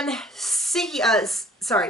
everyone.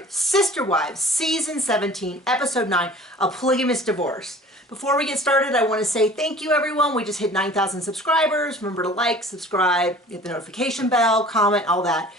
Sister Wives, Season 17, Episode 9, A Polygamist Divorce. Before we get started, I want to say thank you, everyone. We just hit 9,000 subscribers. Remember to like, subscribe, hit the notification bell, comment, all that.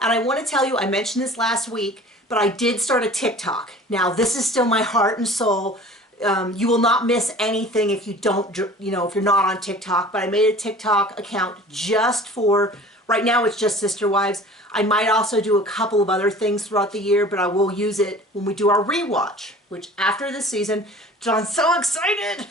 And I want to tell you, I mentioned this last week, but I did start a TikTok. Now, this is still my heart and soul. You will not miss anything if you don't, if you're not on TikTok. But I made a TikTok account just for, right now it's just Sister Wives. I might also do a couple of other things throughout the year, but I will use it when we do our rewatch, which after this season, John's so excited.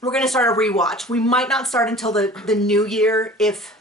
We're going to start a rewatch. We might not start until the new year if,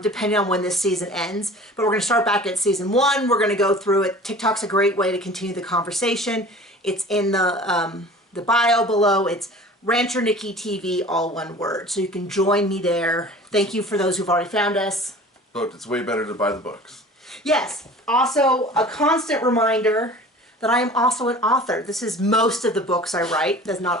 depending on when this season ends, but we're going to start back at season 1. We're going to go through it. TikTok's a great way to continue the conversation. It's in the bio below. It's Rancher Nikki TV, all one word. So you can join me there. Thank you for those who've already found us. But it's way better to buy the books. Yes. Also, a constant reminder that I am also an author. This is most of the books I write. That's not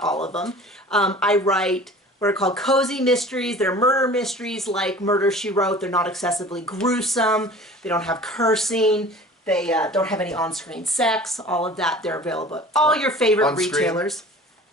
all of them. I write what are called cozy mysteries. They're murder mysteries like Murder, She Wrote. They're not excessively gruesome. They don't have cursing. They don't have any on-screen sex. All of that, they're available at all your favorite retailers.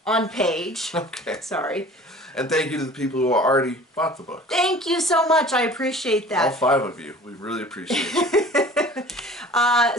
On page. Okay. Sorry. And thank you to the people who already bought the book. Thank you so much. I appreciate that. All 5 of you. We really appreciate it.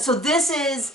So this is,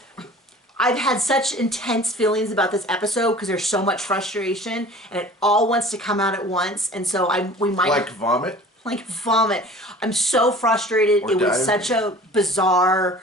I've had such intense feelings about this episode because there's so much frustration and it all wants to come out at once. And so we might... Like vomit? Like vomit. I'm so frustrated. It was such a bizarre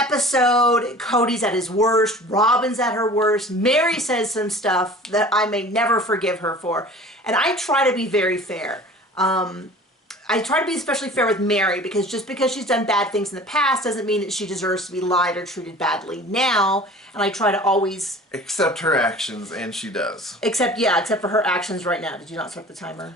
episode. Cody's at his worst. Robin's at her worst. Meri says some stuff that I may never forgive her for. And I try to be very fair. I try to be especially fair with Meri because just because she's done bad things in the past doesn't mean that she deserves to be lied or treated badly now. And I try to always... Accept her actions, and she does. Except for her actions right now. Did you not start the timer?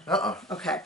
Okay.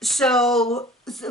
So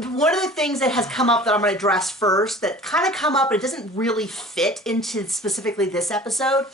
one of the things that has come up that I'm going to address first that kind of come up, it doesn't really fit into specifically this episode,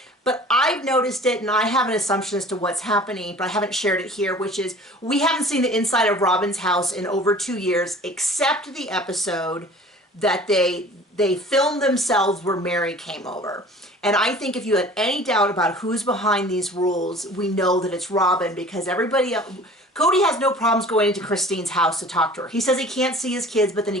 but I've noticed it and I have an assumption as to what's happening, but I haven't shared it here, which is we haven't seen the inside of Robin's house in over 2 years, except the episode that they filmed themselves where Meri came over. And I think if you had any doubt about who's behind these rules, we know that it's Robin because everybody else... Cody has no problems going into Christine's house to talk to her. He says he can't see his kids, but then he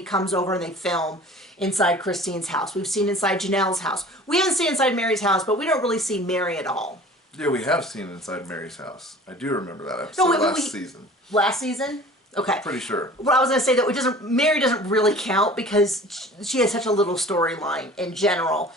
comes over and they film inside Christine's house. We've seen inside Janelle's house. We haven't seen inside Meri's house, but we don't really see Meri at all. Yeah, we have seen inside Meri's house. I do remember that episode last season. Last season? Okay. Pretty sure. Well, I was going to say that Meri doesn't really count because she has such a little storyline in general,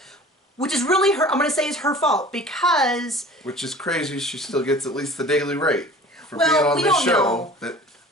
which is really I'm going to say is her fault because... Which is crazy. She still gets at least the daily rate. For being on this show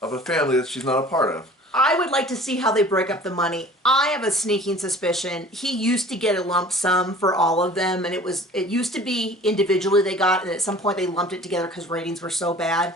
of a family that she's not a part of. I would like to see how they break up the money. I have a sneaking suspicion. He used to get a lump sum for all of them, and it used to be individually they got, and at some point they lumped it together because ratings were so bad.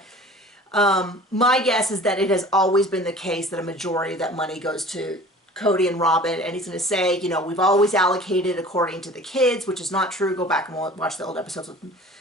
My guess is that it has always been the case that a majority of that money goes to Cody and Robin, and he's going to say, we've always allocated according to the kids, which is not true. Go back and watch the old episodes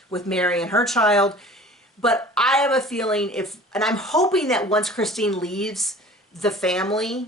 with Meri and her child. But I have a feeling and I'm hoping that once Christine leaves the family,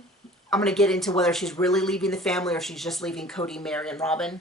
I'm going to get into whether she's really leaving the family or she's just leaving Cody, Meri, and Robin,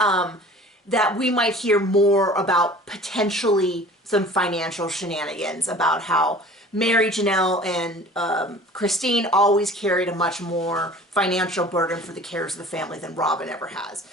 that we might hear more about potentially some financial shenanigans about how Meri, Janelle, and Christine always carried a much more financial burden for the cares of the family than Robin ever has.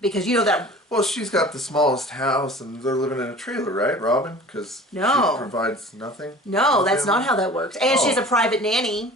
Because that... Well, she's got the smallest house and they're living in a trailer, right, Robin? Because she provides nothing? No, that's not how that works. And she's a private nanny.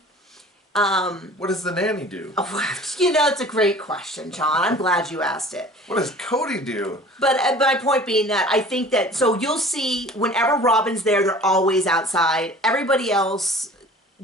What does the nanny do? It's a great question, John. I'm glad you asked it. What does Cody do? But my point being that I think that... So you'll see whenever Robin's there, they're always outside. Everybody else...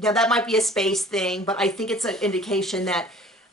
Now, that might be a space thing, but I think it's an indication that...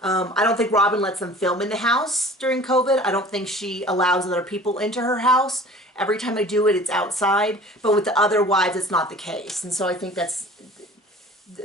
I don't think Robin lets them film in the house during COVID. I don't think she allows other people into her house. Every time I do it, it's outside. But with the other wives, it's not the case. And so I think that's...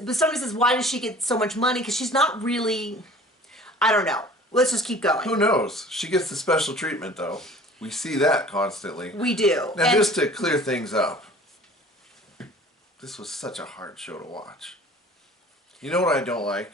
But somebody says, why does she get so much money? Because she's not really... I don't know. Let's just keep going. Who knows? She gets the special treatment, though. We see that constantly. We do. Now, just to clear things up, this was such a hard show to watch. You know what I don't like?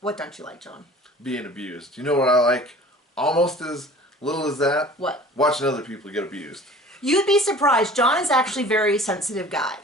What don't you like, John? Being abused. You know what I like? Almost as little as that? What? Watching other people get abused. You'd be surprised. John is actually a very sensitive guy.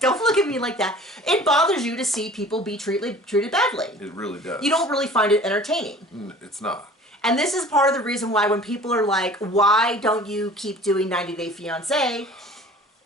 Don't look at me like that. It bothers you to see people be treated badly. It really does. You don't really find it entertaining. It's not. And this is part of the reason why when people are like, why don't you keep doing 90 Day Fiancé?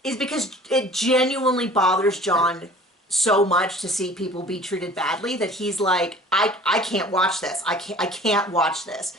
Is because it genuinely bothers John so much to see people be treated badly that he's like, I can't watch this. I can't watch this.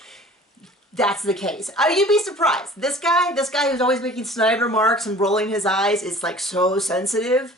That's the case. You'd be surprised. This guy who's always making snide remarks and rolling his eyes is like so sensitive.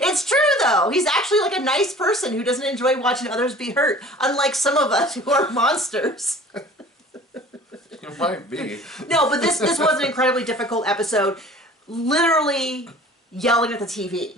It's true though. He's actually like a nice person who doesn't enjoy watching others be hurt, unlike some of us who are monsters. It might be. No, but this was an incredibly difficult episode. Literally yelling at the TV.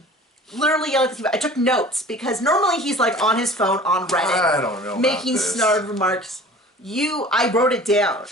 Literally yelling at the TV. I took notes because normally he's like on his phone on Reddit. I don't know. Making snarled remarks. I wrote it down.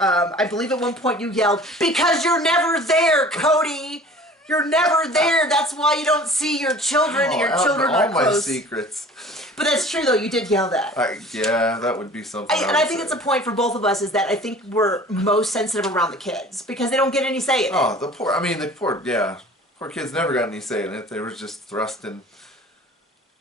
I believe at one point you yelled, "Because you're never there, Cody! You're never there. That's why you don't see your children and your children are close." All my secrets. But that's true though, you did yell that. Yeah, that would be something. And I think it's a point for both of us is that I think we're most sensitive around the kids because they don't get any say in it. Oh, the poor kids never got any say in it. They were just thrust in.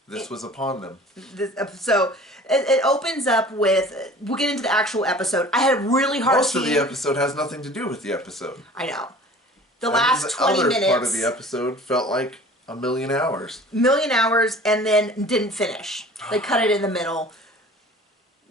This was upon them. So it opens up with, we'll get into the actual episode. I had a really hard Most of the episode has nothing to do with the episode. I know. The last 20 minutes. The other part of the episode felt like a million hours. And then didn't finish. They cut it in the middle.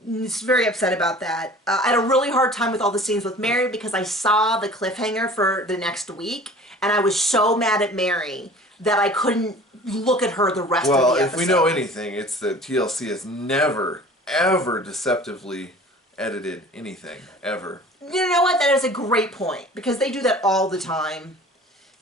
It's very upset about that. I had a really hard time with all the scenes with Meri because I saw the cliffhanger for the next week, and I was so mad at Meri that I couldn't look at her the rest of the episode. Well, if we know anything, it's that TLC has never, ever deceptively edited anything, ever. You know what? That is a great point, because they do that all the time.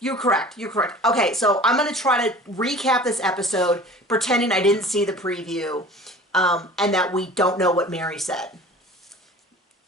You're correct. Okay, so I'm going to try to recap this episode, pretending I didn't see the preview, and that we don't know what Meri said.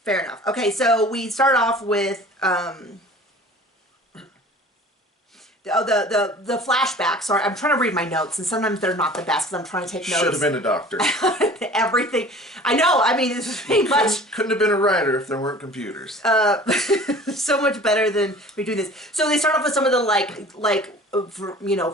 Fair enough. Okay, so we start off with the flashback. Sorry, I'm trying to read my notes, and sometimes they're not the best because I'm trying to take notes. Should have been a doctor. Everything. I know. I mean, it's pretty much. Couldn't have been a writer if there weren't computers. So much better than me doing this. So they start off with some of the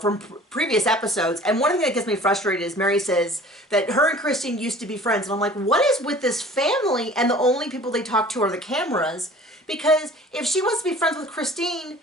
from previous episodes, and one thing that gets me frustrated is Meri says that her and Christine used to be friends, and I'm like, what is with this family? And the only people they talk to are the cameras, because if she wants to be friends with Christine,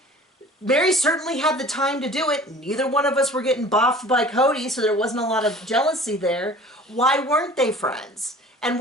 Meri certainly had the time to do it. Neither one of us were getting boffed by Cody, so there wasn't a lot of jealousy there. Why weren't they friends? And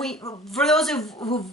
for those who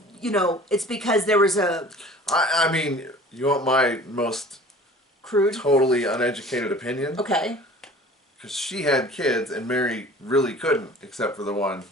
it's because there was a... I mean, you want my most... crude? Totally uneducated opinion? Okay. Because she had kids, and Meri really couldn't, except for the one.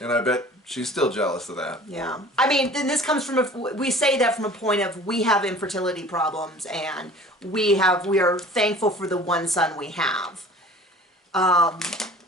And I bet she's still jealous of that. Yeah. I mean, then this comes from we say that from a point of we have infertility problems, and we are thankful for the one son we have.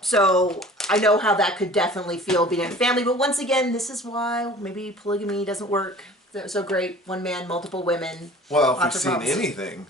So I know how that could definitely feel being in a family, but once again, this is why maybe polygamy doesn't work so great. One man, multiple women. Well, if we've seen anything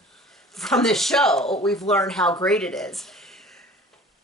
from this show, we've learned how great it is.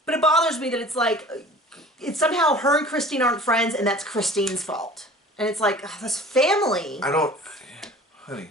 But it bothers me that it's somehow her and Christine aren't friends, and that's Christine's fault. And it's like, this family. Honey.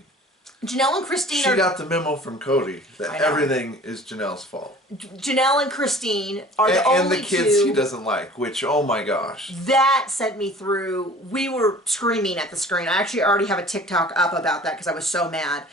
Janelle and Christine She got the memo from Cody that everything is Janelle's fault. Janelle and Christine are the only two. And the kids he doesn't like, which, oh my gosh. That sent me through. We were screaming at the screen. I actually already have a TikTok up about that because I was so mad.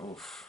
Oof.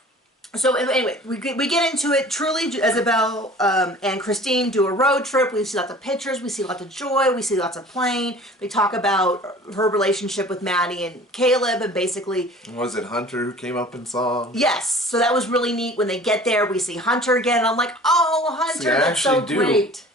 So anyway, we get into it. Truly, Isabel and Christine do a road trip. We see lots of pictures. We see lots of joy. We see lots of playing. They talk about her relationship with Maddie and Caleb, and basically... Was it Hunter who came up and saw him? Yes. So that was really neat. When they get there, we see Hunter again, and I'm like, oh, Hunter, that's so great.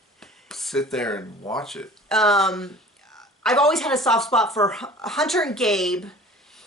Sit there and watch it. I've always had a soft spot for Hunter and Gabe.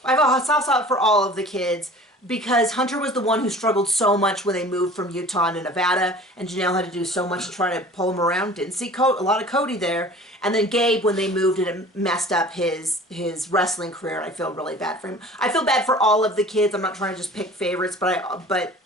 I have a soft spot for all of the kids, because Hunter was the one who struggled so much when they moved from Utah to Nevada, and Janelle had to do so much to try to pull him around. Didn't see a lot of Cody there. And then Gabe, when they moved, and it messed up his wrestling career. I feel really bad for him. I feel bad for all of the kids. I'm not trying to just pick favorites, but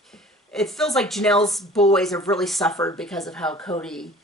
it feels like Janelle's boys have really suffered because of how Cody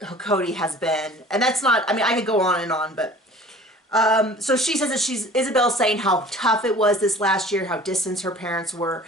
has been. And that's not, I mean, I could go on and on, but so she says that Isabel's saying how tough it was this last year, how distant her parents were.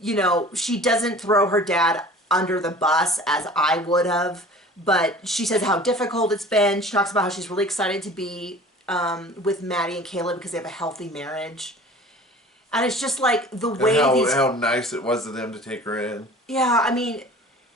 You know, she doesn't throw her dad under the bus as I would have, but she says how difficult it's been. She talks about how she's really excited to be with Maddie and Caleb because they have a healthy marriage. And it's just like the way how nice it was of them to take her in. Yeah, I mean,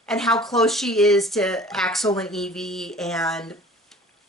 and how close she is to Axel and Evie, and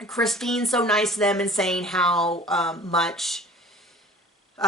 Christine's so nice to them and saying how much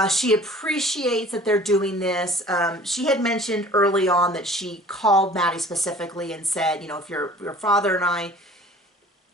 she appreciates that they're doing this. She had mentioned early on that she called Maddie specifically and said, you know, if your father and I,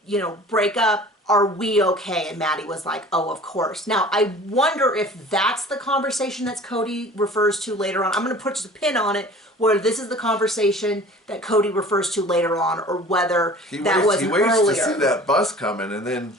you know, break up, are we okay? And Maddie was like, oh, of course. Now, I wonder if that's the conversation that Cody refers to later on. I'm going to put just a pin on it, where this is the conversation that Cody refers to later on, or whether that was earlier. He waits to see that bus coming and then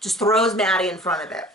just throws Maddie in front of it.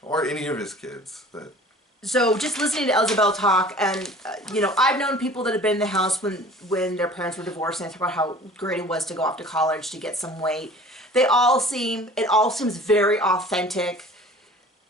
Or any of his kids. So just listening to Isabel talk, and you know, I've known people that have been in the house when their parents were divorced, and they talk about how great it was to go off to college to get some weight. It all seems very authentic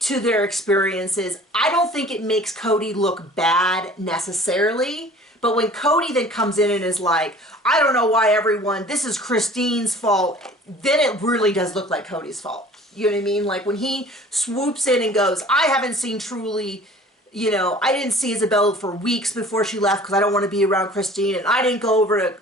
to their experiences. I don't think it makes Cody look bad necessarily, but when Cody then comes in and is like, I don't know why this is Christine's fault, then it really does look like Cody's fault. You know what I mean? Like when he swoops in and goes, I haven't seen Truly, you know, I didn't see Isabel for weeks before she left because I don't want to be around Christine, and I didn't go over to,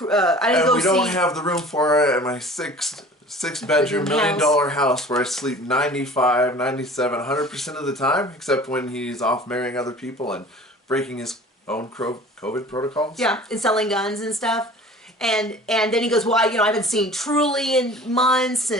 we don't have the room for her at my six-bedroom, $1 million house where I sleep 95, 97, 100% of the time, except when he's off marrying other people and breaking his own COVID protocols. Yeah, and selling guns and stuff. And then he goes, well, you know, I haven't seen Truly in months,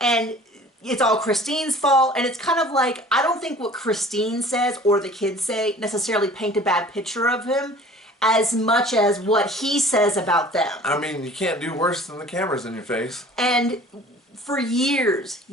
and it's all Christine's fault. And it's kind of like, I don't think what Christine says or the kids say necessarily paint a bad picture of him as much as what he says about them. I mean, you can't do worse than the cameras in your face. And for years,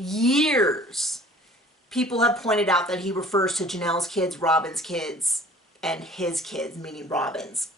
people have pointed out that he refers to Janelle's kids, Robin's kids, and his kids, meaning Robin's.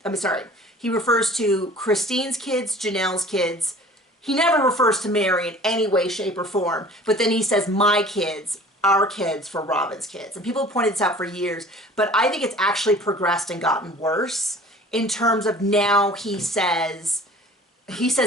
He refers to Christine's kids, Janelle's kids. He never refers to Meri in any way, shape, or form. But then he says, my kids, our kids, for Robin's kids. And people have pointed this out for years. But I think it's actually progressed and gotten worse in terms of now he says,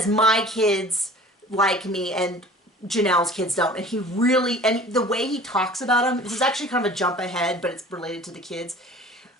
my kids like me and Janelle's kids don't. And and the way he talks about them, this is actually kind of a jump ahead, but it's related to the kids.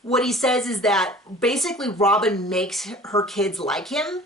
What he says is that basically Robin makes her kids like him,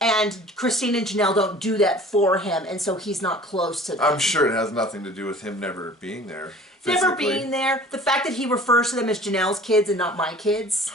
and Christine and Janelle don't do that for him, and so he's not close to them. I'm sure it has nothing to do with him never being there. Physically. Never being there. The fact that he refers to them as Janelle's kids and not my kids.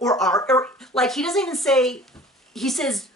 Or like, he doesn't even say, he says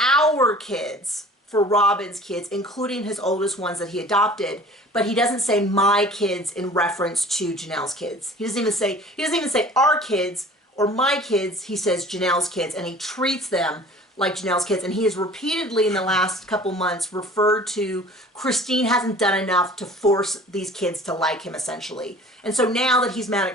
our kids for Robin's kids, including his oldest ones that he adopted, but he doesn't say my kids in reference to Janelle's kids. He doesn't even say our kids or my kids. He says Janelle's kids, and he treats them like Janelle's kids. And he has repeatedly in the last couple months referred to Christine hasn't done enough to force these kids to like him, essentially. And so now that he's mad at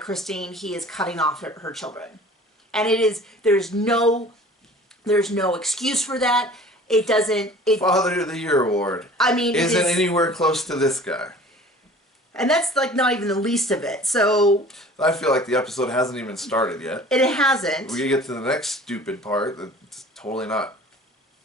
Christine, he is cutting off her children. And there's no excuse for that. Father of the Year award. I mean, isn't anywhere close to this guy. And that's like not even the least of it. So I feel like the episode hasn't even started yet. It hasn't. We get to the next stupid part that's totally not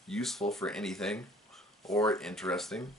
useful for anything or interesting.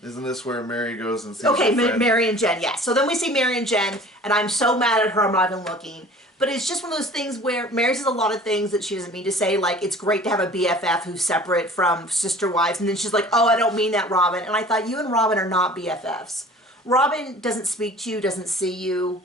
Isn't this where Meri goes and sees her friend? Meri and Jen, yes. So then we see Meri and Jen, and I'm so mad at her, I'm not even looking. But it's just one of those things where Meri says a lot of things that she doesn't mean to say, like, it's great to have a BFF who's separate from sister wives, and then she's like, oh, I don't mean that, Robin. And I thought, you and Robin are not BFFs. Robin doesn't speak to you, doesn't see you.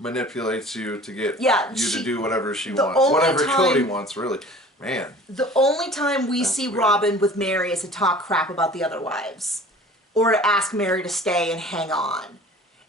Manipulates you to get you to do whatever she wants. Whatever Cody wants, really. Man. The only time we see Robin with Meri is to talk crap about the other wives. Or to ask Meri to stay and hang on.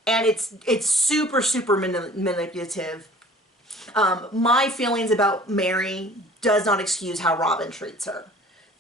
And it's super, super manipulative. My feelings about Meri does not excuse how Robin treats her.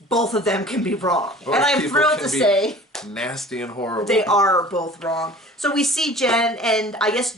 Both of them can be wrong. Both and I'm thrilled to say nasty and horrible. They are both wrong. So we see Jen, and I guess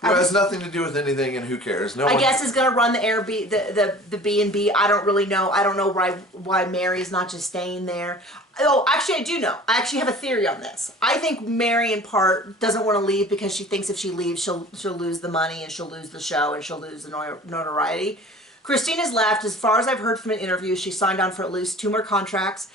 Who has nothing to do with anything, and who cares? No I one guess is going to run the Airbnb, the B&B. I don't really know. I don't know why Mary's not just staying there. Oh, actually, I do know. I actually have a theory on this. I think Meri, in part, doesn't want to leave because she thinks if she leaves, she'll lose the money and she'll lose the show and she'll lose the notoriety. Christine has left. As far as I've heard from an interview, she signed on for at least 2 more contracts.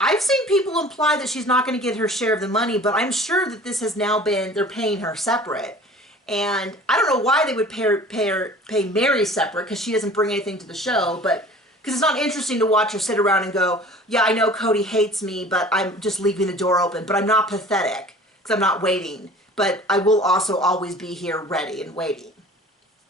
I've seen people imply that she's not going to get her share of the money, but I'm sure that this has now been, they're paying her separate. And I don't know why they would pay Meri separate, because she doesn't bring anything to the show, but because it's not interesting to watch her sit around and go, yeah, I know Cody hates me, but I'm just leaving the door open. But I'm not pathetic, because I'm not waiting. But I will also always be here ready and waiting.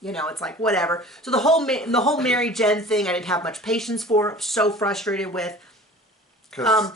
You know, it's like, whatever. So the whole Meri Jen thing, I didn't have much patience for. I'm so frustrated with. Because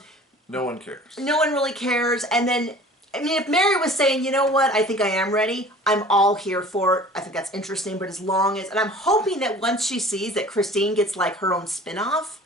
no one cares. No one really cares. And then, I mean, if Meri was saying, you know what, I think I am ready, I'm all here for it. I think that's interesting, but as long as, and I'm hoping that once she sees that Christine gets like her own spin-off,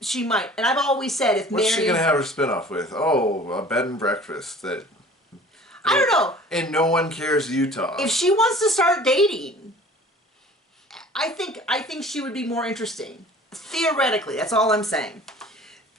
she might. And I've always said if What's she going to have her spin-off with? Oh, a bed and breakfast that... I don't know. And No One Cares Utah. If she wants to start dating, I think she would be more interesting. Theoretically, that's all I'm saying.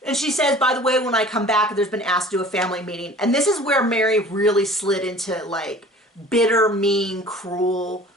And she says, by the way, when I come back, there's been asked to do a family meeting. And this is where Meri really slid into, like, bitter, mean, cruel.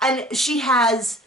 And she has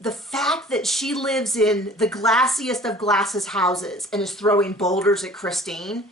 the fact that she lives in the glassiest of glasses houses and is throwing boulders at Christine.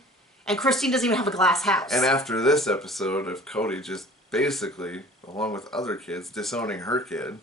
And Christine doesn't even have a glass house. And after this episode of Cody just basically, along with other kids, disowning her kid.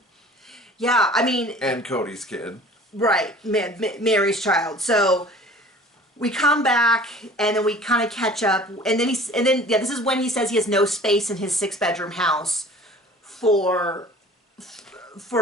Yeah, I mean... And Cody's kid. Right, Meri's child. So... we come back, and then we kind of catch up, and then this is when he says he has no space in his 6-bedroom house for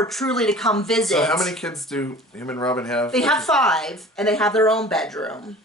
Truly to come visit. So how many kids do him and Robin have? They have 5, and they have their own bedroom.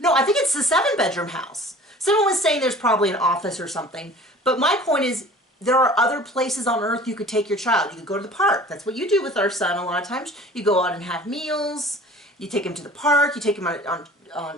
No, I think it's the 7-bedroom house. Someone was saying there's probably an office or something, but my point is, there are other places on earth you could take your child. You could go to the park. That's what you do with our son a lot of times. You go out and have meals. You take him to the park. You take him on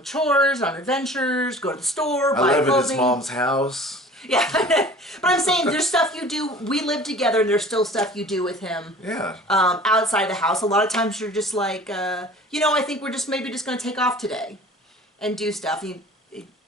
chores, on adventures, go to the store, buy clothing. I live at his mom's house. Yeah, but I'm saying there's stuff you do. We live together, and there's still stuff you do with him. Yeah. Outside the house, a lot of times you're just like, you know, I think we're just maybe just going to take off today, and do stuff. He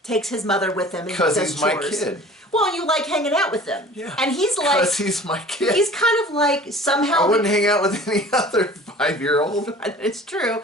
takes his mother with him and he does he's chores. My kid. Well, and you like hanging out with him. Yeah. And he's like, because he's my kid. He's kind of like somehow. I wouldn't hang out with any other 5-year-old. It's true,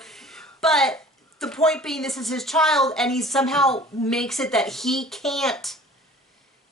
but. The point being, this is his child, and he somehow makes it that he can't,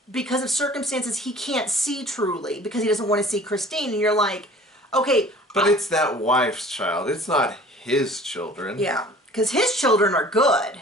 because of circumstances, he can't see Truly, because he doesn't want to see Christine, and you're like, okay. But it's that wife's child. It's not his children. Yeah, because his children are good,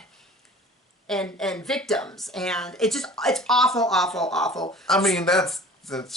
and victims, and it's awful, awful, awful. I mean, that's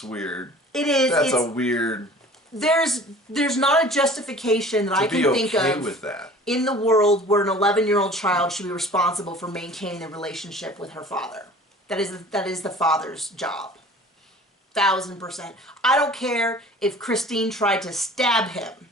weird. It is. That's a weird... There's not a justification that I can think of with that. In the world where an 11-year-old child should be responsible for maintaining the relationship with her father. That is the father's job. 1000%. I don't care if Christine tried to stab him.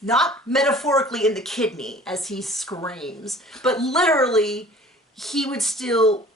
Not metaphorically in the kidney as he screams, but literally he would still,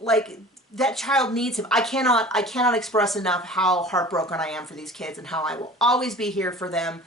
like, that child needs him. I cannot express enough how heartbroken I am for these kids and how I will always be here for them.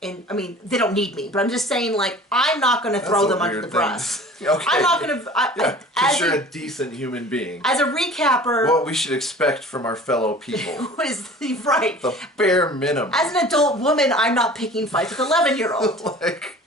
And I mean, they don't need me, but I'm just saying, like, I'm not going to throw them under the bus. Okay. I'm not going to. Yeah, because you're a decent human being. As a recapper, what we should expect from our fellow people is right. The bare minimum. As an adult woman, I'm not picking fights with 11-year-old. Like,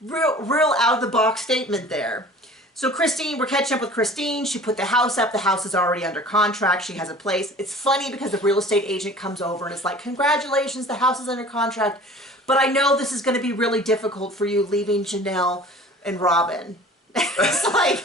real out of the box statement there. So Christine, we're catching up with Christine. She put the house up. The house is already under contract. She has a place. It's funny because the real estate agent comes over and is like, congratulations, the house is under contract. But I know this is going to be really difficult for you leaving Janelle and Robin. It's like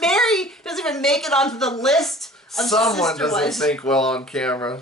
Meri doesn't even make it onto the list of someone doesn't think well on camera.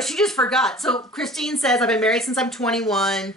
She just forgot. So Christine says, I've been married since I'm 21.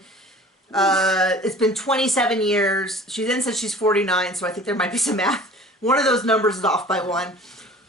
It's been 27 years. She then says she's 49, so I think there might be some math. One of those numbers is off by 1.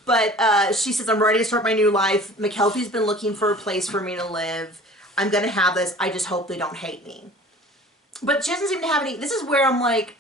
But she says, I'm ready to start my new life. McKelvey's been looking for a place for me to live. I'm going to have this. I just hope they don't hate me. But she doesn't seem to have any... This is where I'm like,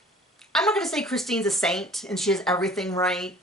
I'm not going to say Christine's a saint and she has everything right.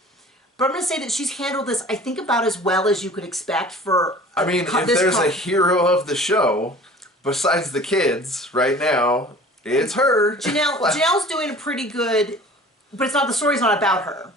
But I'm going to say that she's handled this, I think, about as well as you could expect for... I mean, if there's a hero of the show, besides the kids, right now, it's her. Janelle's doing a pretty good... But the story's not about her.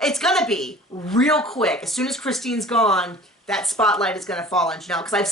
It's going to be real quick. As soon as Christine's gone, that spotlight is going to fall on Janelle. Because I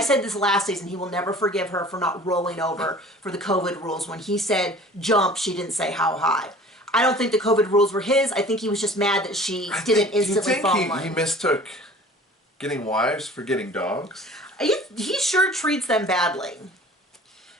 said this last season, he will never forgive her for not rolling over for the COVID rules. When he said jump, she didn't say how high. I don't think the COVID rules were his. I think he was just mad that she didn't instantly fall in line. He mistook getting wives for getting dogs? He sure treats them badly.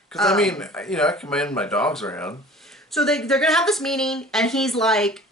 Because, I mean, I commend my dogs around. So they're going to have this meeting, and he's like,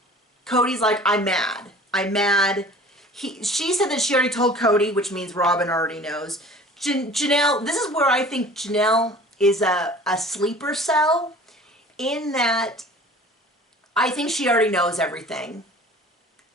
Cody's like, I'm mad. I'm mad. She said that she already told Cody, which means Robin already knows. Janelle, this is where I think Janelle is a sleeper cell, in that I think she already knows everything.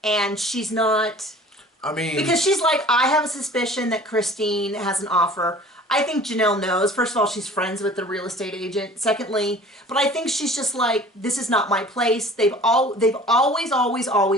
And she's not... I mean... Because she's like, I have a suspicion that Christine has an offer. I think Janelle knows. First of all, she's friends with the real estate agent. Secondly, but I think she's just like, this is not my place. They've always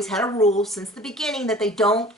had a rule since the beginning that they don't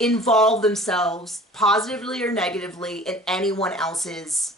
involve themselves positively or negatively in anyone else's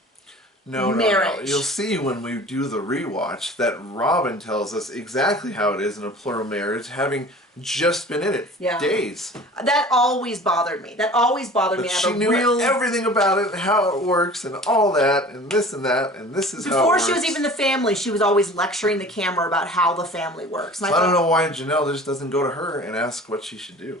marriage. No. You'll see when we do the rewatch that Robin tells us exactly how it is in a plural marriage, having just been in it days. That always bothered me. But she knew everything about it, how it works, and all that, and this and that, and this is how it works. Before she was even the family, she was always lecturing the camera about how the family works. And I don't know why Janelle just doesn't go to her and ask what she should do.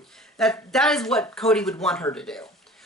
That is what Cody would want her to do.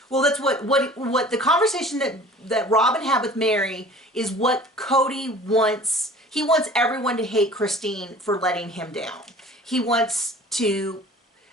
Well, that's what the conversation that Robin had with Meri is what Cody wants. He wants everyone to hate Christine for letting him down. He wants to,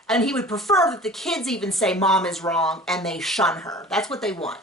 and he would prefer that the kids even say mom is wrong and they shun her. That's what they want.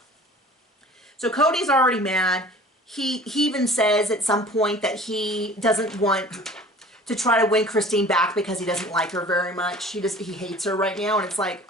So Cody's already mad. He even says at some point that he doesn't want to try to win Christine back because he doesn't like her very much. He hates her right now, and it's like,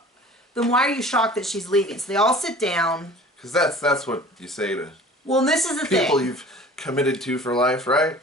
then why are you shocked that she's leaving? So they all sit down. Because that's what you say to this is the people thing. You've committed to for life, right?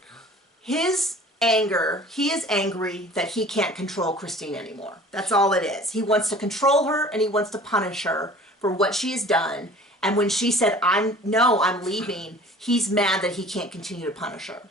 He is angry that he can't control Christine anymore. That's all it is. He wants to control her, and he wants to punish her for what she has done. And when she said, I'm leaving, he's mad that he can't continue to punish her.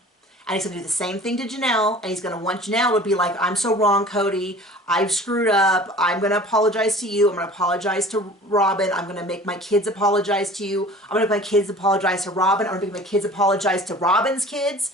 And he's going to do the same thing to Janelle, and he's going to want Janelle to be like, I'm so wrong, Cody. I've screwed up. I'm going to apologize to you. I'm going to apologize to Robin. I'm going to make my kids apologize to you. I'm going to make my kids apologize to Robin. I'm going to make my kids apologize to Robin's kids.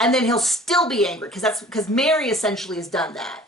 And then he'll still be angry, because Meri essentially has done that.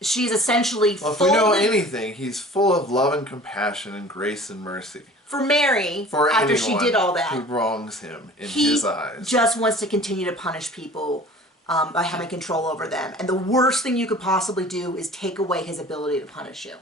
She's essentially if we know anything, he's full of love and compassion and grace and mercy. For Meri, after she did all that, who wrongs him in his eyes, he just wants to continue to punish people by having control over them. And the worst thing you could possibly do is take away his ability to punish you.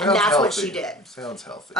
And that's what she did. Sounds healthy.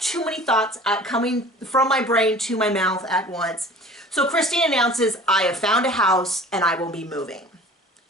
Too many thoughts coming from my brain to my mouth at once. So Christine announces, I have found a house and I will be moving.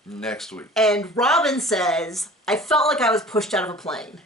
Next week. And Robin says, I felt like I was pushed out of a plane.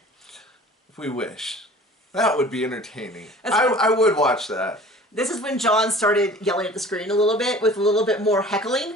If we wish. That would be entertaining. I would watch that. This is when John started yelling at the screen a little bit with a little bit more heckling.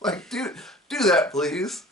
Like, do that, please.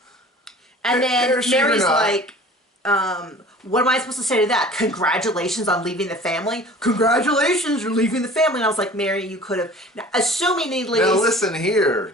And then Meri's like, what am I supposed to say to that? Congratulations on leaving the family? Congratulations, you're leaving the family. And I was like, Meri, you could have... Now, assumingly... Now listen here.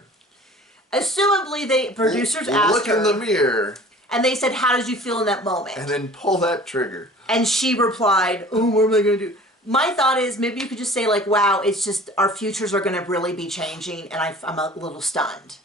Assumably, the producers asked her... Look in the mirror. And they said, how did you feel in that moment? And then pull that trigger. And she replied, oh, what am I going to do? My thought is, maybe you could just say, like, wow, it's just, our futures are going to really be changing, and I'm a little stunned.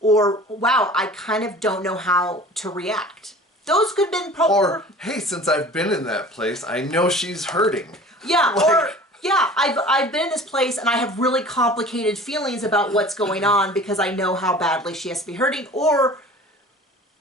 Or, wow, I kind of don't know how to react. Those could have been probably... Or, hey, since I've been in that place, I know she's hurting. Yeah, or... Yeah, I've been in this place and I have really complicated feelings about what's going on because I know how badly she has to be hurting. Or,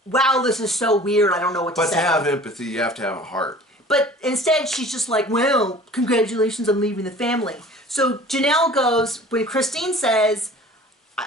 wow, this is so weird, I don't know what to say. But to have empathy, you have to have a heart. But instead, she's just like, well, congratulations on leaving the family. So Janelle goes, when Christine says,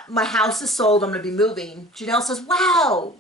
my house is sold, I'm going to be moving, Janelle says, wow.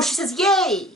She says, yay.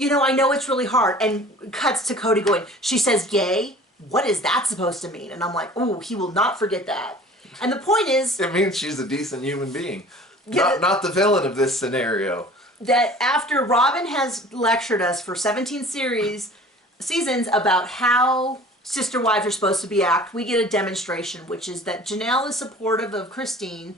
I know it's really hard. And cuts to Cody going, she says, yay? What is that supposed to mean? And I'm like, oh, he will not forget that. And the point is... It means she's a decent human being. Yeah, Not the villain of this scenario. That after Robin has lectured us for 17 seasons about how sister wives are supposed to be act, we get a demonstration, which is that Janelle is supportive of Christine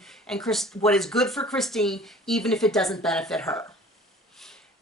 and what is good for Christine, even if it doesn't benefit her.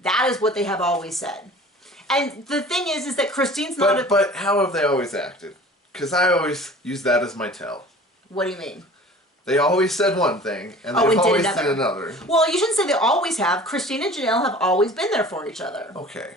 That is what they have always said. And the thing is that Christine's not But how have they always acted? Because I always use that as my tell. What do you mean? They always said one thing, and they've always did another. Well, you shouldn't say they always have. Christine and Janelle have always been there for each other. Okay.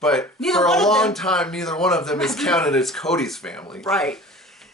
But for a long time, neither one of them is counted as Cody's family. Right.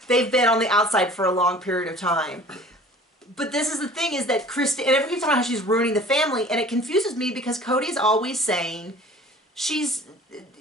They've been on the outside for a long period of time. But this is the thing, is that Christine, and everybody keeps talking about how she's ruining the family, and it confuses me because Cody's always saying she's,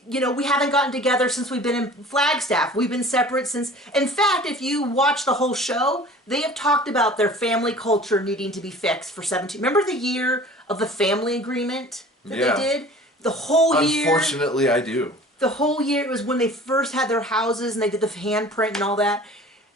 we haven't gotten together since we've been in Flagstaff. We've been separate since, in fact, if you watch the whole show, they have talked about their family culture needing to be fixed for 17. Remember the year of the family agreement that they did? The whole year. Unfortunately, I do. The whole year, it was when they first had their houses and they did the handprint and all that.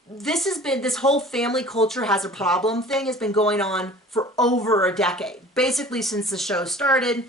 This whole family culture has a problem thing has been going on for over a decade. Basically since the show started.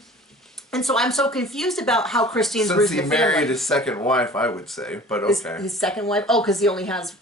And so I'm so confused about how Christine's ruining the family. Since he married his second wife, I would say, but okay. His second wife? Oh, because he only has...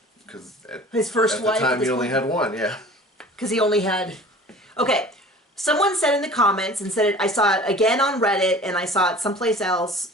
his first wife? At the time, he only had one, yeah. Because he only had... Okay. Someone said in the comments, and said it, I saw it again on Reddit, and I saw it someplace else,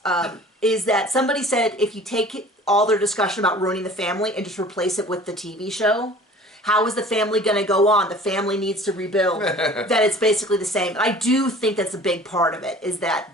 is that somebody said if you take all their discussion about ruining the family and just replace it with the TV show, how is the family going to go on? The family needs to rebuild. That it's basically the same. And I do think that's a big part of it, is that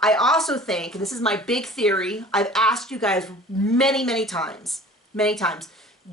I also think, and this is my big theory, I've asked you guys many times,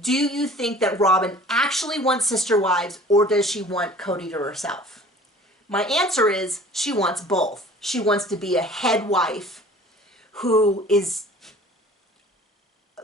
do you think that Robin actually wants sister wives, or does she want Cody to herself? My answer is she wants both. She wants to be a head wife who is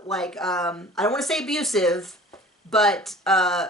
like, I don't want to say abusive, but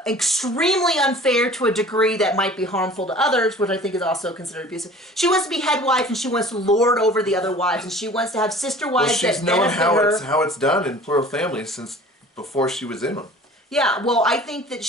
extremely unfair to a degree that might be harmful to others, which I think is also considered abusive. She wants to be head wife, and she wants to lord over the other wives, and she wants to have sister wives that benefit her. She's known how it's done in plural families since before she was in them. Yeah, well, I think that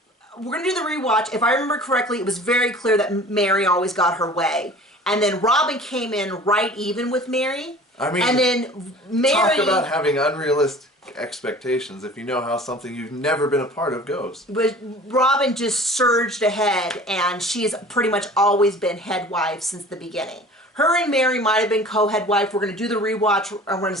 we're going to do the rewatch. If I remember correctly, it was very clear that Meri always got her way. And then Robin came in right even with Meri. I mean, and then Meri... Talk about having unrealistic expectations if you know how something you've never been a part of goes. But Robin just surged ahead, and she's pretty much always been head wife since the beginning. Her and Meri might have been co-head wife. We're going to do the rewatch, and we're going to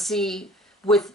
see with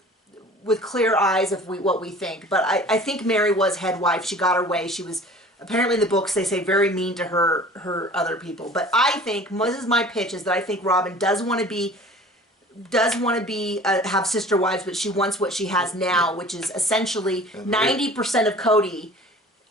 clear eyes of what we think. But I think Meri was head wife. She got her way. She was, apparently in the books they say, very mean to her other people. But I think, this is my pitch, is that I think Robin does want to have sister wives, but she wants what she has now, which is essentially 90% of Cody.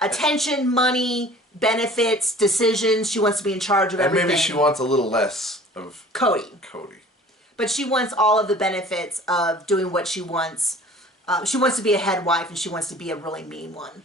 Attention, money, benefits, decisions. She wants to be in charge of everything. And maybe she wants a little less of Cody. But she wants all of the benefits of doing what she wants. She wants to be a head wife, and she wants to be a really mean one.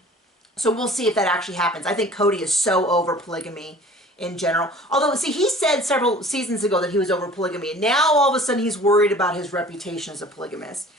So we'll see if that actually happens. I think Cody is so over polygamy in general. Although, see, he said several seasons ago that he was over polygamy, and now all of a sudden he's worried about his reputation as a polygamist.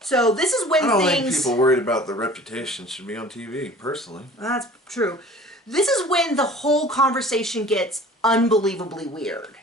So this is when I don't think people worried about their reputation should be on TV, personally. That's true. This is when the whole conversation gets unbelievably weird.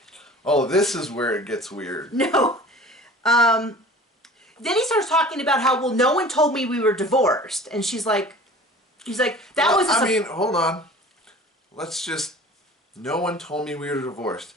Oh, this is where it gets weird. No. Then he starts talking about how, well, no one told me we were divorced. And he's like, I mean, hold on. No one told me we were divorced.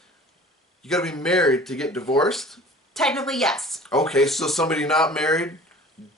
You gotta be married to get divorced? Technically, yes. Okay, so somebody not married,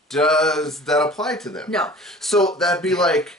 does that apply to them? No. So that'd be like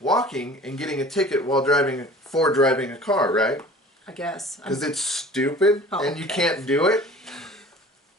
walking and getting a ticket while driving a car, right? I guess. Because it's stupid and you can't do it.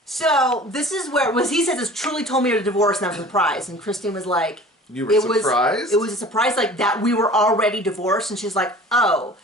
So this is where he says it's truly told me to divorce, and I was surprised. And Christine was like, "You were surprised?" It was a surprise, like that we were already divorced, and she's like, "Oh."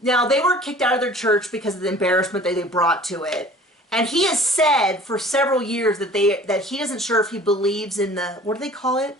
Now they were kicked out of their church because of the embarrassment that they brought to it, and he has said for several years that he isn't sure if he believes in the, what do they call it?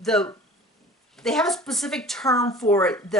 They have a specific term for it.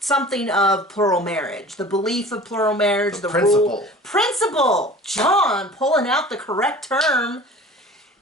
Something of plural marriage, the belief of plural marriage, the principle. Rule. Principle. John pulling out the correct term.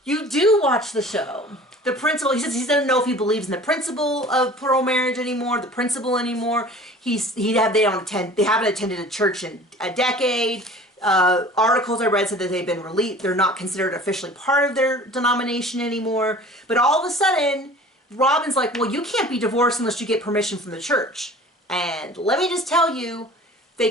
You do watch the show. The principle, he says he doesn't know if he believes in the principle of plural marriage anymore, the principle anymore. They haven't attended a church in a decade. Articles I read said that they've been released. They're not considered officially part of their denomination anymore. But all of a sudden, Robin's like, well, you can't be divorced unless you get permission from the church. And let me just tell you, they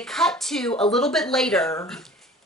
cut to a little bit later,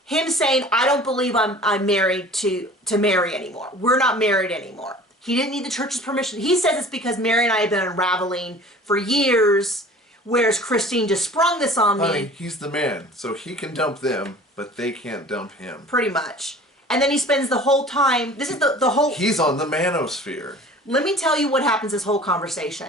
him saying, I don't believe I'm married to Meri anymore. We're not married anymore. He didn't need the church's permission. He says it's because Meri and I have been unraveling for years, whereas Christine just sprung this on me. Honey, he's the man, so he can dump them, but they can't dump him. Pretty much. And then he spends the whole time, this is the whole... He's on the manosphere. Let me tell you what happens this whole conversation.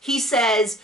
He says,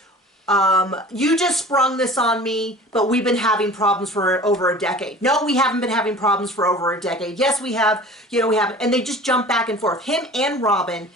you just sprung this on me, but we've been having problems for over a decade. No, we haven't been having problems for over a decade. Yes, we have. We haven't. And they just jump back and forth. Him and Robin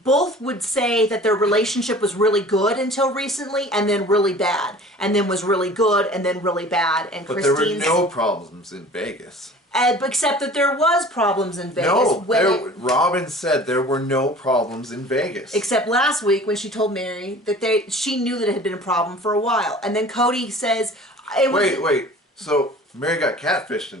both would say that their relationship was really good until recently, and then really bad. And then was really good, and then really bad. And but there were no problems in Vegas. Except that there was problems in Vegas. No, Robin said there were no problems in Vegas. Except last week when she told Meri that she knew that it had been a problem for a while. And then Cody says... Wait. So Meri got catfished in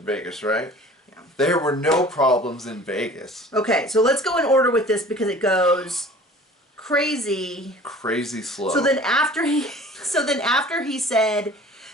Vegas, right? Yeah. There were no problems in Vegas. Okay, so let's go in order with this because it goes crazy. Crazy slow. So then after he said...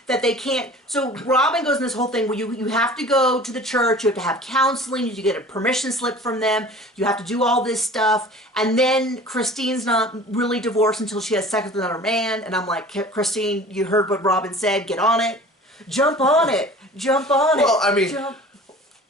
that they can't, so Robin goes in this whole thing where you have to go to the church, you have to have counseling, you get a permission slip from them, you have to do all this stuff, and then Christine's not really divorced until she has sex with another man, and I'm like, Christine, you heard what Robin said, get on it, jump on it, Well, I mean,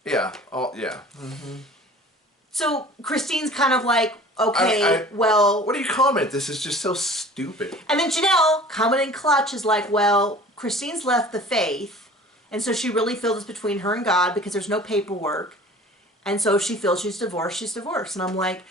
yeah, Mm-hmm. So Christine's kind of like, okay, well... What do you comment? This is just so stupid. And then Janelle, coming in clutch, is like, well, Christine's left the faith, and so she really feels it's between her and God because there's no paperwork, and so she feels she's divorced. And I'm like,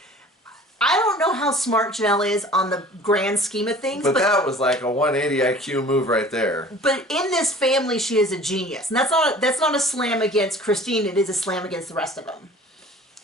I don't know how smart Janelle is on the grand scheme of things. But that was like a 180 IQ move right there. But in this family, she is a genius. And that's not a slam against Christine. It is a slam against the rest of them.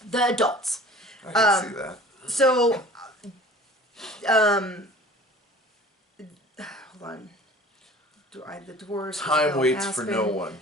The adults. I can see that. So, hold on. The divorce. Time waits for no one.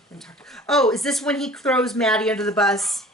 Oh, is this when he throws Maddie under the bus?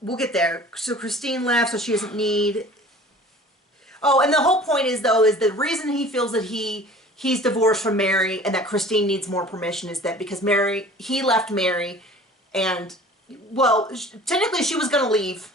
We'll get there. So Christine left, so she doesn't need... Oh, and the whole point is, though, is the reason he feels that he's divorced from Meri and that Christine needs more permission is that because he left Meri and, well, technically she was going to leave.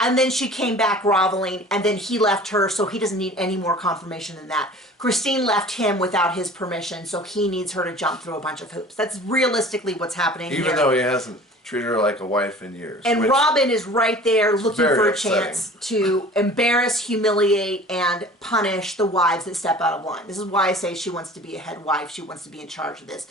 And then she came back groveling, and then he left her, so he doesn't need any more confirmation than that. Christine left him without his permission, so he needs her to jump through a bunch of hoops. That's realistically what's happening here. Even though he hasn't treated her like a wife in years. And Robin is right there looking for a chance to embarrass, humiliate, and punish the wives that step out of line. This is why I say she wants to be a head wife. She wants to be in charge of this.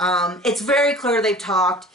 It's very clear they've talked.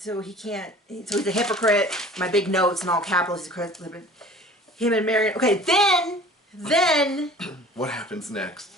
So he can't, so he's a hypocrite. My big notes and all capitals, he's a hypocrite. Him and Meri, okay, then what happens next?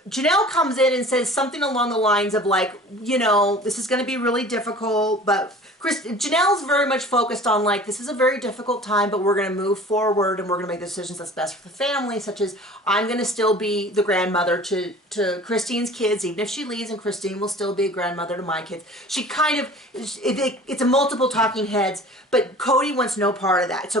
Janelle comes in and says something along the lines of like, this is going to be really difficult, but Janelle's very much focused on like, this is a very difficult time, but we're going to move forward and we're going to make the decisions that's best for the family, such as I'm going to still be the grandmother to Christine's kids, even if she leaves, and Christine will still be a grandmother to my kids. She kind of, it's a multiple talking heads, but Cody wants no part of that. So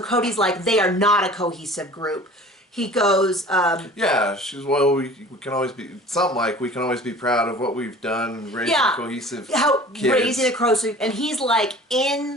Cody's like, they are not a cohesive group. He goes, yeah, she's, well, we can always be, something like, we can always be proud of what we've done and raising cohesive kids. Raising a cohesive, and he's like,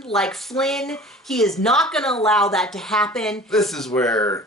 like Flynn, he is not going to allow that to happen. This is where,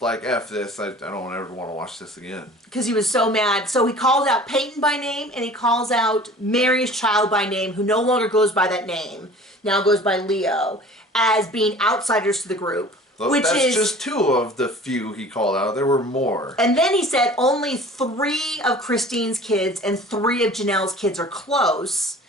like, F this, I don't ever want to watch this again. Because he was so mad. So he calls out Peyton by name, and he calls out Meri's child by name, who no longer goes by that name, now goes by Leo, as being outsiders to the group. That's just 2 of the few he called out. There were more. And then he said only 3 of Christine's kids and 3 of Janelle's kids are close.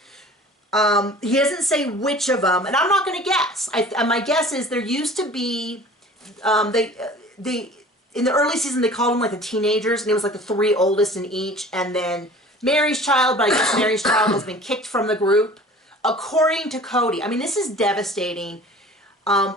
He doesn't say which of them, and I'm not going to guess. My guess is there used to be, in the early season they called them like the teenagers, and it was like the 3 oldest in each, and then Meri's child, but I guess Meri's child has been kicked from the group. According to Cody, I mean, this is devastating. I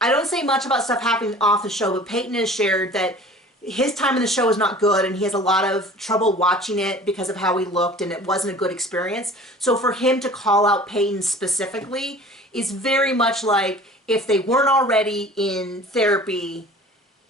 don't say much about stuff happening off the show, but Peyton has shared that his time in the show was not good, and he has a lot of trouble watching it because of how he looked, and it wasn't a good experience. So for him to call out Peyton specifically is very much like if they weren't already in therapy,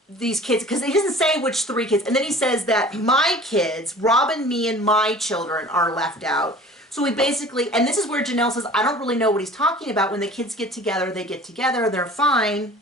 these kids, because he doesn't say which 3 kids, and then he says that my kids, Robin, me, and my children are left out. So we basically, and this is where Janelle says, I don't really know what he's talking about. When the kids get together, they're fine.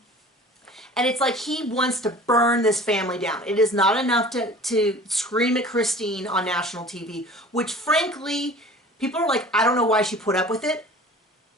And it's like he wants to burn this family down. It is not enough to scream at Christine on national TV, which frankly, people are like, I don't know why she put up with it.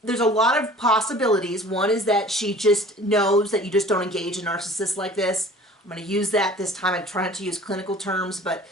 There's a lot of possibilities. One is that she just knows that you just don't engage a narcissist like this. I'm going to use that this time. I'm trying to use clinical terms, but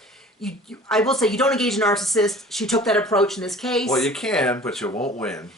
I will say you don't engage a narcissist. She took that approach in this case. Well, you can, but you won't win.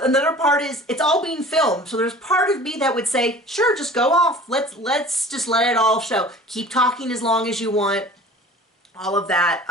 Another part is it's all being filmed, so there's part of me that would say, sure, just go off. Let's just let it all show. Keep talking as long as you want. All of that.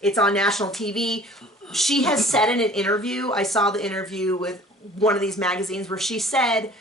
It's on national TV. She has said in an interview, I saw the interview with one of these magazines where she said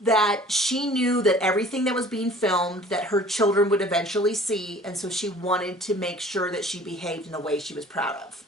that she knew that everything that was being filmed that her children would eventually see, and so she wanted to make sure that she behaved in a way she was proud of.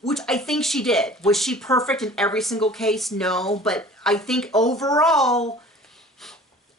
Which I think she did. Was she perfect in every single case? No, but I think overall,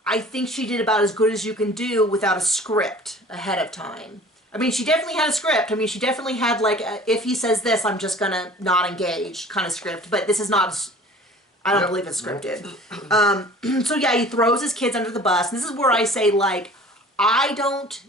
I think she did about as good as you can do without a script ahead of time. I mean, she definitely had a script. I mean, she definitely had like, if he says this, I'm just gonna not engage kind of script, but this is not, I don't believe it's scripted. So yeah, he throws his kids under the bus. And this is where I say, like, I don't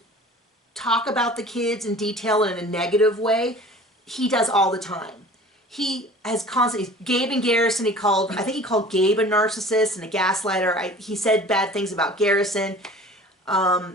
talk about the kids in detail in a negative way. He does all the time. He has constantly, Gabe and Garrison, I think he called Gabe a narcissist and a gaslighter. He said bad things about Garrison.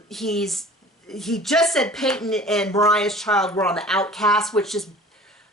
He just said Peyton and Mariah's child were on the outcast, which is,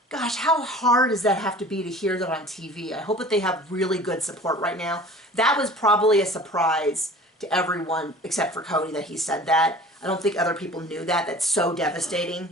gosh, how hard does that have to be to hear that on TV? I hope that they have really good support right now. That was probably a surprise to everyone except for Cody that he said that. I don't think other people knew that. That's so devastating.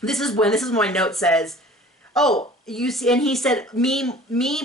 This is when my note says, oh, you see, and he said, me,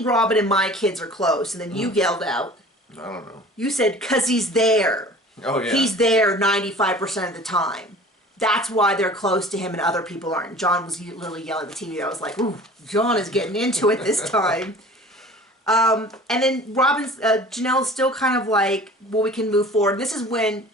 Robin, and my kids are close. And then you yelled out. I don't know. You said, 'cause he's there. Oh, yeah. He's there 95% of the time. That's why they're close to him and other people aren't. John was literally yelling at the TV. I was like, ooh, John is getting into it this time. And then Janelle's still kind of like, well, we can move forward. This is when,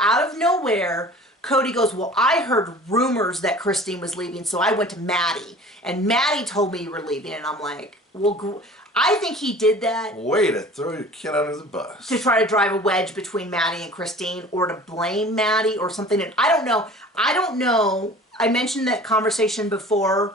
out of nowhere, Cody goes, well, I heard rumors that Christine was leaving, so I went to Maddie. And Maddie told me you were leaving. And I'm like, well, I think he did that. Way to throw your kid under the bus. To try to drive a wedge between Maddie and Christine, or to blame Maddie or something. And I don't know. I mentioned that conversation before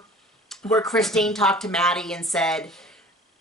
where Christine talked to Maddie and said,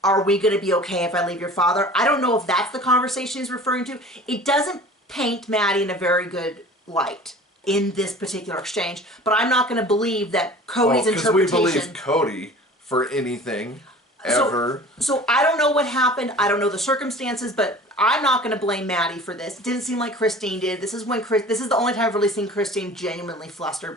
are we going to be okay if I leave your father? I don't know if that's the conversation he's referring to. It doesn't paint Maddie in a very good light in this particular exchange, but I'm not going to believe that Cody's interpretation. Because we believe Cody for anything, ever. So I don't know what happened. I don't know the circumstances, but I'm not going to blame Maddie for this. It didn't seem like Christine did. This is the only time I've really seen Christine genuinely flustered,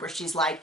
where she's like,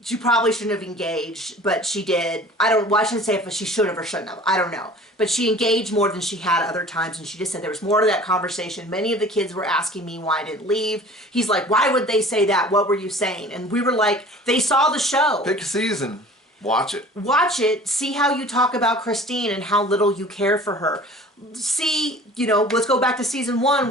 she probably shouldn't have engaged, but she did. Well, I shouldn't say if she should have or shouldn't have. I don't know. But she engaged more than she had other times, and she just said there was more to that conversation. Many of the kids were asking me why I didn't leave. He's like, why would they say that? What were you saying? And we were like, they saw the show. Pick a season. Watch it. Watch it. See how you talk about Christine and how little you care for her. See, let's go back to season 1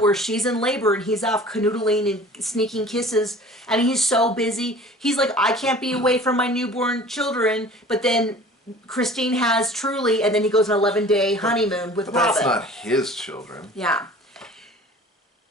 where she's in labor and he's off canoodling and sneaking kisses, and he's so busy. He's like, I can't be away from my newborn children, but then Christine has Truly, and then he goes on an 11-day honeymoon with Robin. That's not his children. Yeah.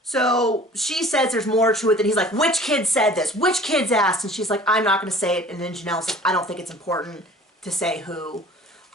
So she says there's more to it than he's like, which kid said this? Which kids asked? And she's like, I'm not going to say it. And then Janelle says, I don't think it's important to say who.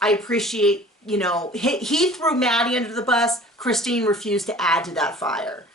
I appreciate, he threw Maddie under the bus. Christine refused to add to that fire.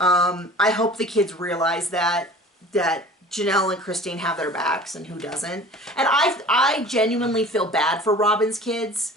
I hope the kids realize that Janelle and Christine have their backs and who doesn't. And I genuinely feel bad for Robin's kids.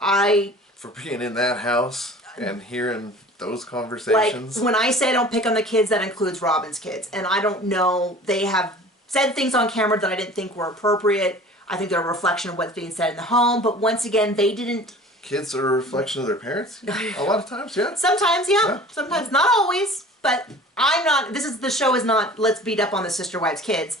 For being in that house and hearing those conversations. Like, when I say don't pick on the kids, that includes Robin's kids. And I don't know, they have said things on camera that I didn't think were appropriate. I think they're a reflection of what's being said in the home, but once again, they didn't... Kids are a reflection of their parents? A lot of times, yeah. Sometimes, yeah. Sometimes, not always, but I'm not... the show is not, let's beat up on the Sister Wives kids.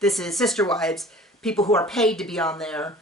This is Sister Wives, people who are paid to be on there.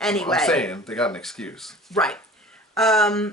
Anyway. Well, I'm saying, they got an excuse. Right. They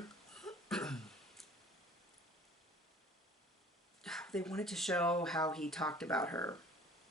wanted to show how he talked about her.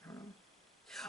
I don't know.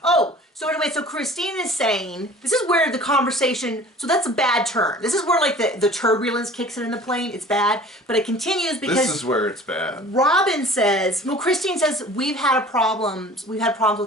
Oh, so anyway, so Christine is saying, this is where the conversation, so that's a bad turn. This is where like the turbulence kicks in the plane. It's bad, but it continues because... This is where it's bad. Robin says, well, Christine says, we've had problems with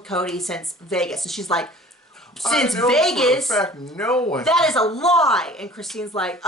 Cody since Vegas. And she's like, since Vegas, for a fact, no one... That is a lie. And Christine's like,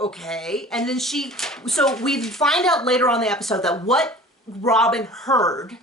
okay. And then so we find out later on in the episode that what Robin heard,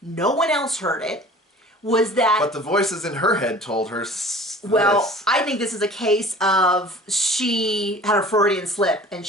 no one else heard it, was that... But the voices in her head told her Well, this. I think this is a case of she had a Freudian slip, and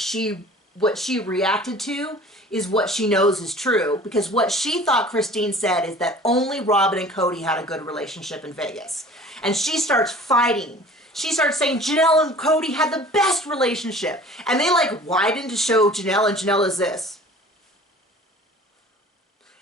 what she reacted to is what she knows is true, because what she thought Christine said is that only Robin and Cody had a good relationship in Vegas. And she starts fighting. She starts saying Janelle and Cody had the best relationship. And they like widen to show Janelle, and Janelle is this.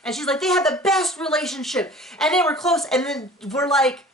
And she's like, they had the best relationship. And they were close. And then we're like,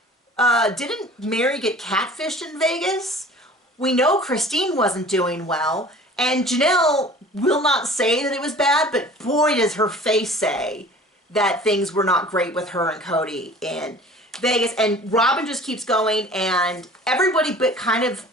didn't Meri get catfished in Vegas? We know Christine wasn't doing well. And Janelle will not say that it was bad, but boy does her face say that things were not great with her and Cody in Vegas. And Robin just keeps going, and everybody but kind of...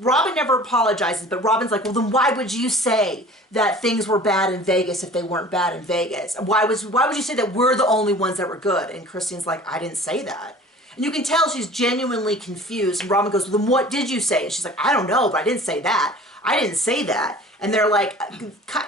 Robin never apologizes, but Robin's like, well, then why would you say that things were bad in Vegas if they weren't bad in Vegas? Why would you say that we're the only ones that were good? And Christine's like, I didn't say that. And you can tell she's genuinely confused. And Robin goes, well, then what did you say? And she's like, I don't know, but I didn't say that. I didn't say that. And they're like,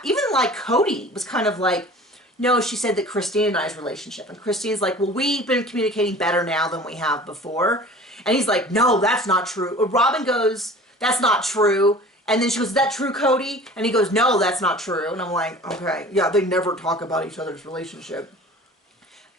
even like Cody was kind of like, no, she said that Christine and I's relationship. And Christine's like, well, we've been communicating better now than we have before. And he's like, no, that's not true. Or Robin goes, that's not true. And then she goes, is that true, Cody? And he goes, no, that's not true. And I'm like, okay, yeah, they never talk about each other's relationship.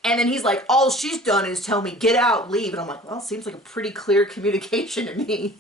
And then he's like, all she's done is tell me, get out, leave. And I'm like, well, seems like a pretty clear communication to me.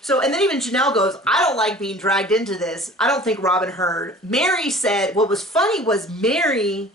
So, and then even Janelle goes, I don't like being dragged into this. I don't think Robin heard. Meri said, what was funny was Meri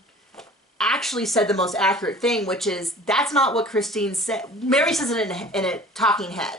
actually said the most accurate thing, which is, that's not what Christine said. Meri says it in a talking head,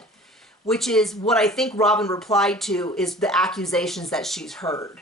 which is what I think Robin replied to is the accusations that she's heard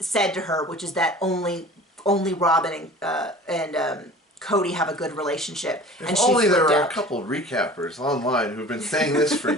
said to her, which is that only Robin and Cody have a good relationship. If and she only there flipped were out. a couple recappers online who've been saying this for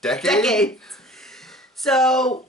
decades. Decades. So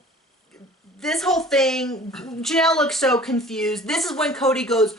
this whole thing, Janelle looks so confused. This is when Cody goes,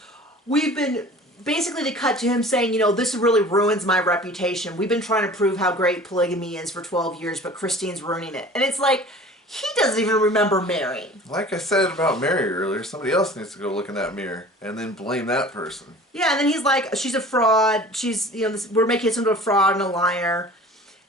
basically they cut to him saying, this really ruins my reputation. We've been trying to prove how great polygamy is for 12 years, but Christine's ruining it. And it's like, he doesn't even remember Meri. Like I said about Meri earlier, somebody else needs to go look in that mirror and then blame that person. Yeah, and then he's like, she's a fraud. She's, we're making it into a fraud and a liar.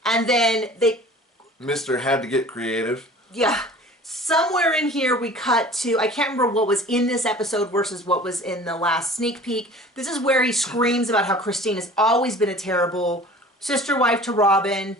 And then Mr. had to get creative. Yeah. Somewhere in here we cut to, I can't remember what was in this episode versus what was in the last sneak peek. This is where he screams about how Christine has always been a terrible sister wife to Robin,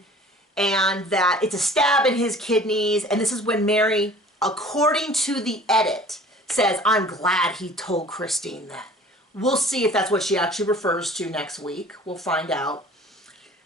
and that it's a stab in his kidneys. And this is when Meri, according to the edit, says, I'm glad he told Christine that. We'll see if that's what she actually refers to next week. We'll find out.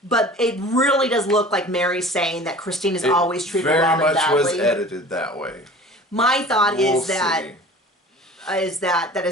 But it really does look like Meri's saying that Christine has always treated Robin badly. Very much was edited that way. My thought is that,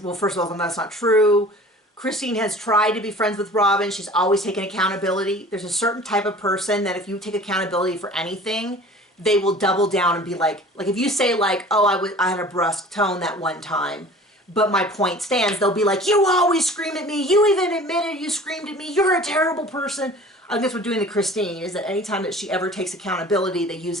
well, first of all, that's not true. Christine has tried to be friends with Robin. She's always taken accountability. There's a certain type of person that if you take accountability for anything, they will double down and be like if you say like, oh, I had a brusque tone that one time, but my point stands, they'll be like, you always scream at me. You even admitted you screamed at me. You're a terrible person. I think that's what we're doing to Christine, is that anytime that she ever takes accountability, they use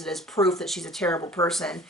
it as proof that she's a terrible person.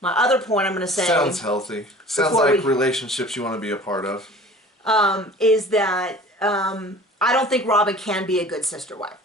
My other point I'm going to say... Sounds healthy. Sounds like relationships you want to be a part of. Is that I don't think Robin can be a good sister wife.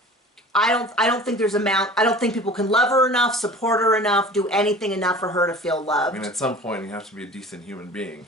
I don't think I don't think people can love her enough, support her enough, do anything enough for her to feel loved. I mean, at some point you have to be a decent human being.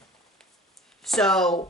So,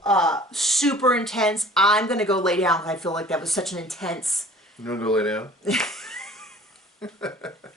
super intense. I'm going to go lay down. I feel like that was such an intense. You want to go lay down?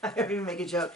I didn't even make a joke.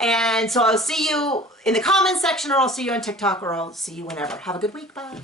And so I'll see you in the comments section, or I'll see you on TikTok, or I'll see you whenever. Have a good week. Bye.